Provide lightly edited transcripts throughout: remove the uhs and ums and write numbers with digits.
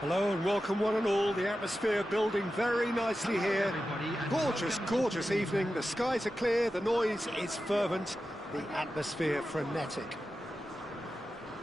Hello and welcome one and all. The atmosphere building very nicely here. Gorgeous, gorgeous evening. The skies are clear, the noise is fervent, the atmosphere frenetic.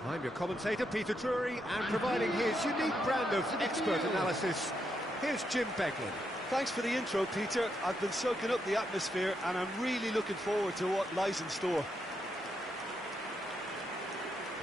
I'm your commentator, Peter Drury, and providing his unique brand of expert analysis, here's Jim Beglin. Thanks for the intro, Peter. I've been soaking up the atmosphere and I'm really looking forward to what lies in store.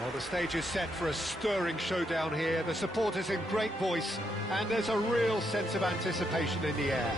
Well, the stage is set for a stirring showdown here. The supporters in great voice, and there's a real sense of anticipation in the air.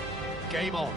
Game on.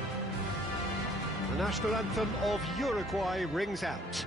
The national anthem of Uruguay rings out.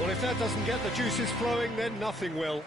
Well, if that doesn't get the juices flowing, then nothing will.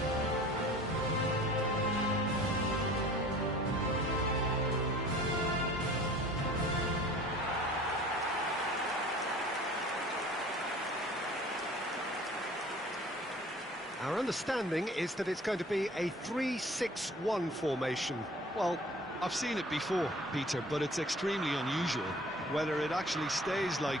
Our understanding is that it's going to be a 3-6-1 formation. Well, I've seen it before, Peter, but it's extremely unusual. Whether it actually stays like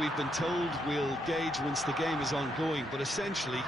we've been told, we'll gauge once the game is ongoing, but essentially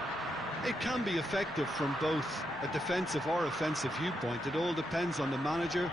it can be effective from both a defensive or offensive viewpoint. It all depends on the manager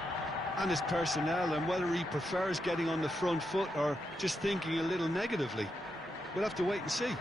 and his personnel and whether he prefers getting on the front foot or just thinking a little negatively. We'll have to wait and see.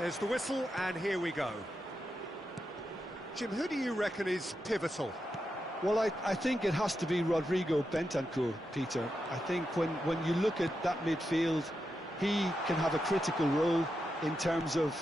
There's the whistle, and here we go. Jim, who do you reckon is pivotal? Well, I think it has to be Rodrigo Bentancur, Peter. I think when you look at that midfield, he can have a critical role in terms of...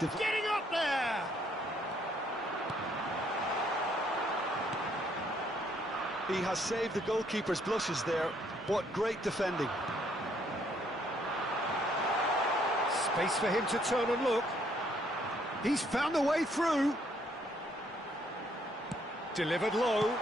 Getting up there! He has saved the goalkeeper's blushes there. What great defending. Space for him to turn and look. He's found a way through. Delivered low.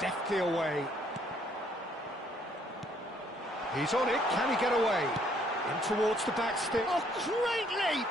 Deftly away. He's on it. Can he get away? In towards the back stick. Oh, great leap!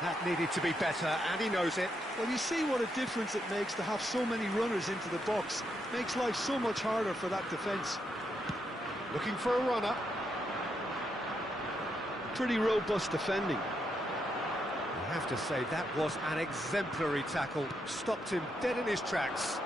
That needed to be better, and he knows it. Well, you see what a difference it makes to have so many runners into the box. Makes life so much harder for that defence. Looking for a runner. Pretty robust defending. I have to say, that was an exemplary tackle. Stopped him dead in his tracks.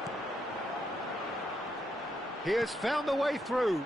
He has found the way through.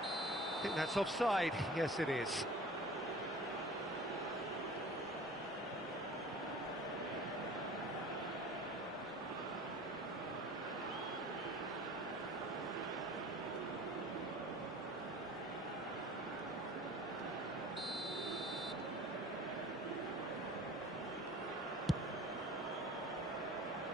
I think that's offside. Yes, it is.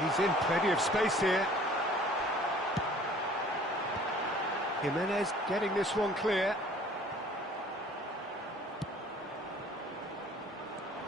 He's in plenty of space here. Jimenez getting this one clear.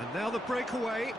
And now the breakaway.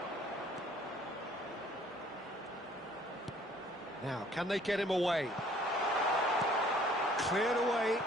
Now, can they get him away? Cleared away.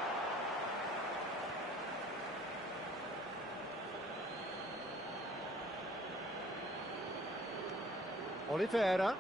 Oliveira.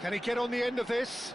Can he get on the end of this?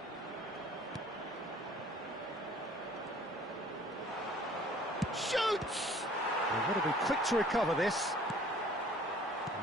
Shoots! They've got to be quick to recover this.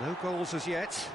No goals as yet.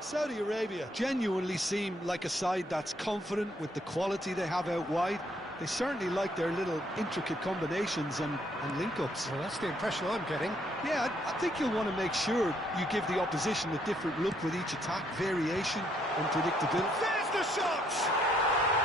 Saudi Arabia genuinely seem like a side that's confident with the quality they have out wide. They certainly like their little intricate combinations and link-ups. Well, that's the impression I'm getting. Yeah, I think you'll want to make sure you give the opposition a different look with each attack, variation, unpredictability. There's the shot!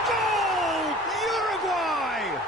Goal! Uruguay!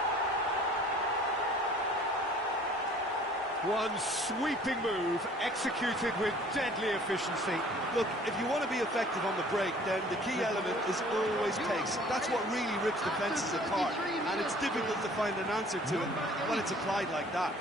One sweeping move, executed with deadly efficiency. Look, if you want to be effective on the break, then the key element is always pace. That's what really rips defences apart, and it's difficult to find an answer to it when it's applied like that.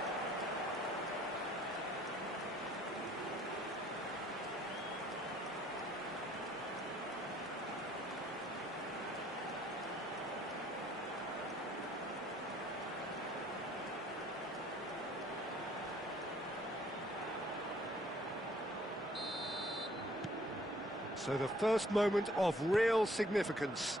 So the first moment of real significance.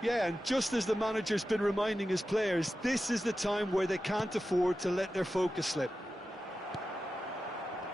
Yeah, and just as the manager's been reminding his players, this is the time where they can't afford to let their focus slip.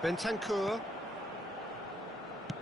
Bentancur.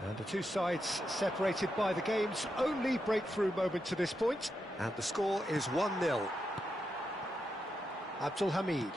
And the two sides separated by the game's only breakthrough moment to this point. And the score is 1-0. Abdul Hamid.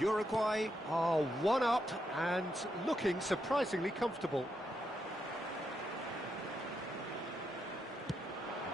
Uruguay are one up and looking surprisingly comfortable.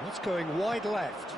That's going wide left.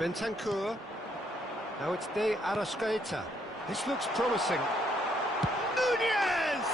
Bentancur. Now it's De Arrascaeta. This looks promising. Nunez!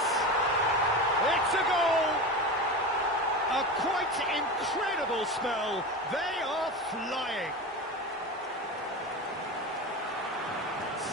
It's a goal! A quite incredible spell. They are flying.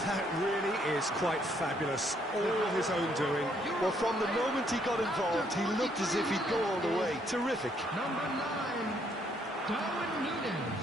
That really is quite fabulous. All his own doing. Well, from the moment he got involved, he looked as if he'd go all the way. Terrific. Number 9, Darwin Nunez.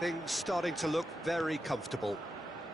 Things starting to look very comfortable.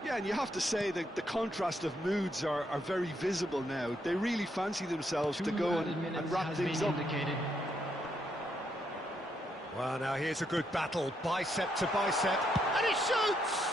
Yeah, and you have to say that the contrast of moods are very visible now. They really fancy themselves to go and wrap things up. Well, now here's a good battle, bicep to bicep, and he shoots!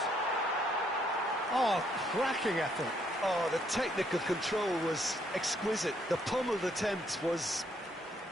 Oh, cracking effort. Oh, the technical control was exquisite. The pummeled attempt was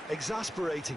exasperating.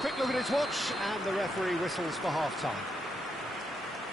Quick look at his watch, and the referee whistles for half-time.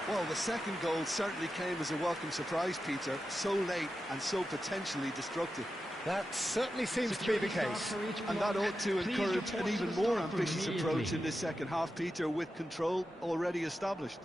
Well, the second goal certainly came as a welcome surprise, Peter. So late and so potentially destructive. That certainly seems to be the case. And that ought to encourage an even more ambitious approach in this second half, Peter, with control already established.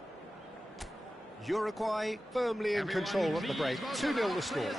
Uruguay firmly in control at the break. 2-0 the score.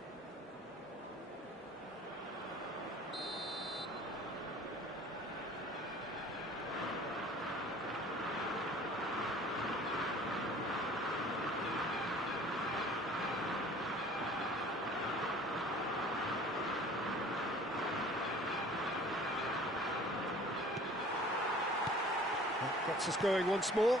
Gets us going once more.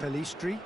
Pelistri.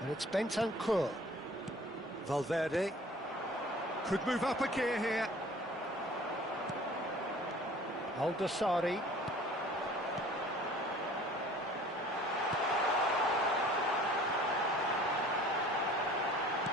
And it's Bentancur. Valverde. Could move up a gear here. Al-Dossari.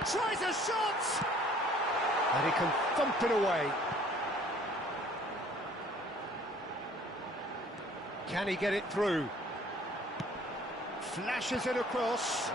Tries a shot! And he can thump it away. Can he get it through? Flashes it across.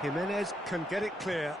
Jimenez can get it clear.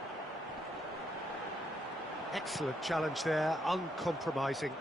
Excellent challenge there, uncompromising.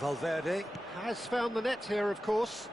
Valverde has found the net here, of course.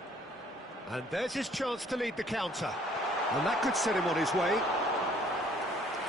And there's his chance to lead the counter. And that could set him on his way.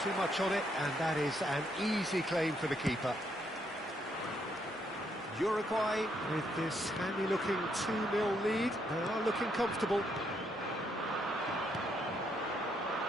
Too much on it, and that is an easy claim for the keeper. Uruguay, with this handy-looking 2-0 lead, they are looking comfortable.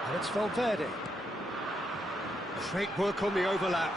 And it's Valverde. Great work on the overlap.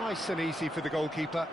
Nice and easy for the goalkeeper.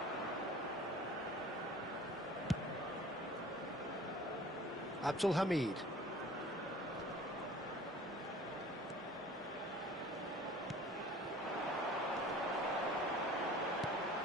Abdul Hamid.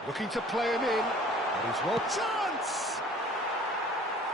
Looking to play him in. And he's well chance!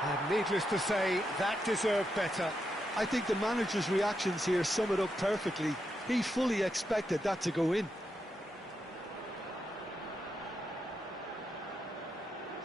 And needless to say, that deserved better. I think the manager's reactions here sum it up perfectly. He fully expected that to go in.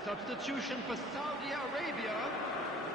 Substitution for Saudi Arabia,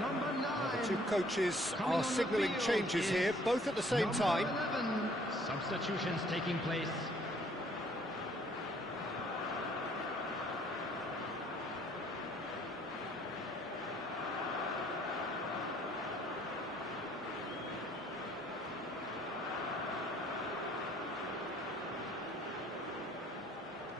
number 9. The two coaches Coming are on the signalling field changes is here, both at the same number time. 11. Substitutions taking place.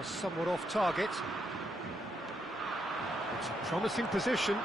Somewhat off target. It's a promising position.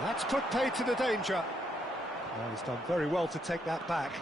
That's put paid to the danger. Oh, he's done very well to take that back.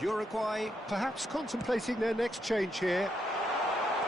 Uruguay perhaps contemplating their next change here.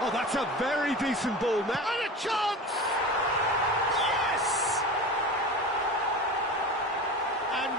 Oh, that's a very decent ball now. And a chance!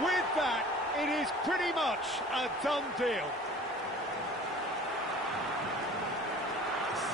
With that, it is pretty much a done deal.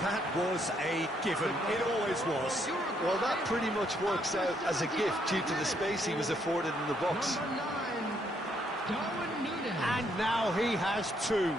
That was a given. It always was. Well, that pretty much works out as a gift due to the space he was afforded in the box. Number 9, Darwin Núñez. And now he has two.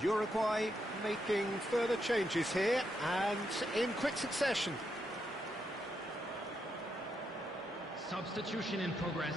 Uruguay making further changes here, and in quick succession. Substitution in progress.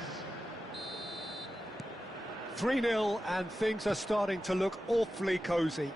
3-0, and things are starting to look awfully cosy.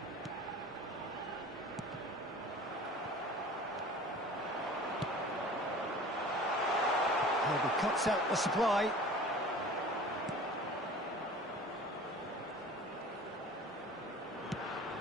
And he cuts out the supply.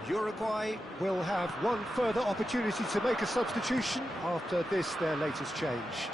Uruguay will have one further opportunity to make a substitution after this, their latest change.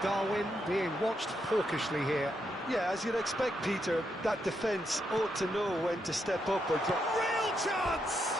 Darwin being watched hawkishly here. Yeah, as you'd expect, Peter, that defence ought to know when to step up or drop. Real chance!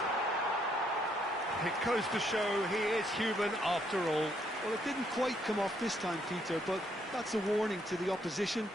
It goes to show he is human after all. Well, it didn't quite come off this time, Peter, but that's a warning to the opposition.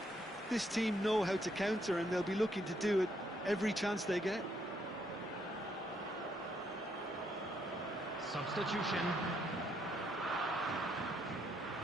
This team know how to counter, and they'll be looking to do it every chance they get. Substitution.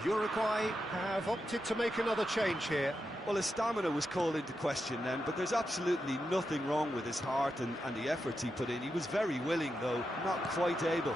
Uruguay have opted to make another change here. Well, his stamina was called into question then, but there's absolutely nothing wrong with his heart and the efforts he put in. He was very willing, though, not quite able.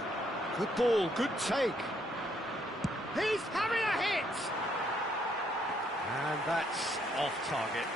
Good ball, good take. He's having a hit! And that's off target.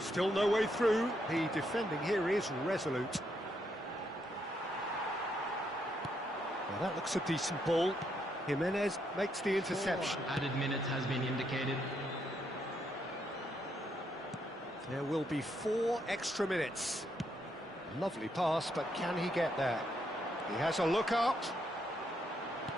Still no way through. The defending here is resolute. Well, that looks a decent ball. Jimenez makes the interception. Added minutes has been indicated. There will be 4 extra minutes. Lovely pass, but can he get there? He has a look up.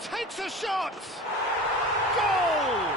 Takes a shot! Goal!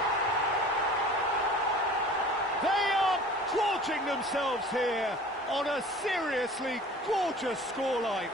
They are gorging themselves here on a seriously gorgeous scoreline.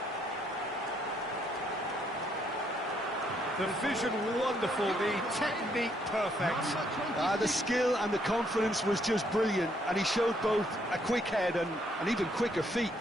The vision wonderful, the technique perfect. The skill and the confidence was just brilliant, and he showed both a quick head and even quicker feet.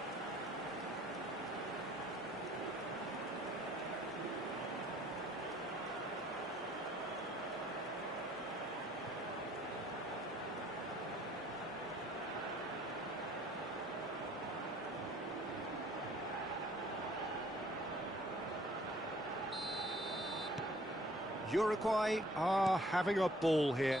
Uruguay are having a ball here.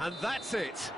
And that's it.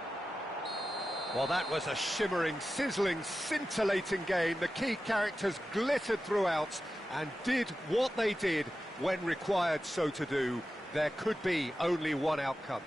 Well, that was a shimmering, sizzling, scintillating game. The key characters glittered throughout and did what they did when required so to do. There could be only one outcome.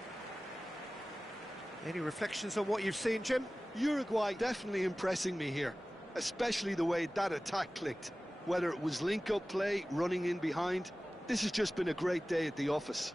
Any reflections on what you've seen, Jim? Uruguay definitely impressing me here, especially the way that attack clicked. Whether it was link-up play, running in behind, this has just been a great day at the office.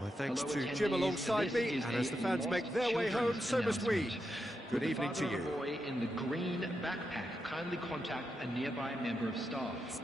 Well, thanks to Jim alongside me, and as the fans make their way home, so must we. Good evening to you. In the green backpack, kindly contact a nearby member of staff.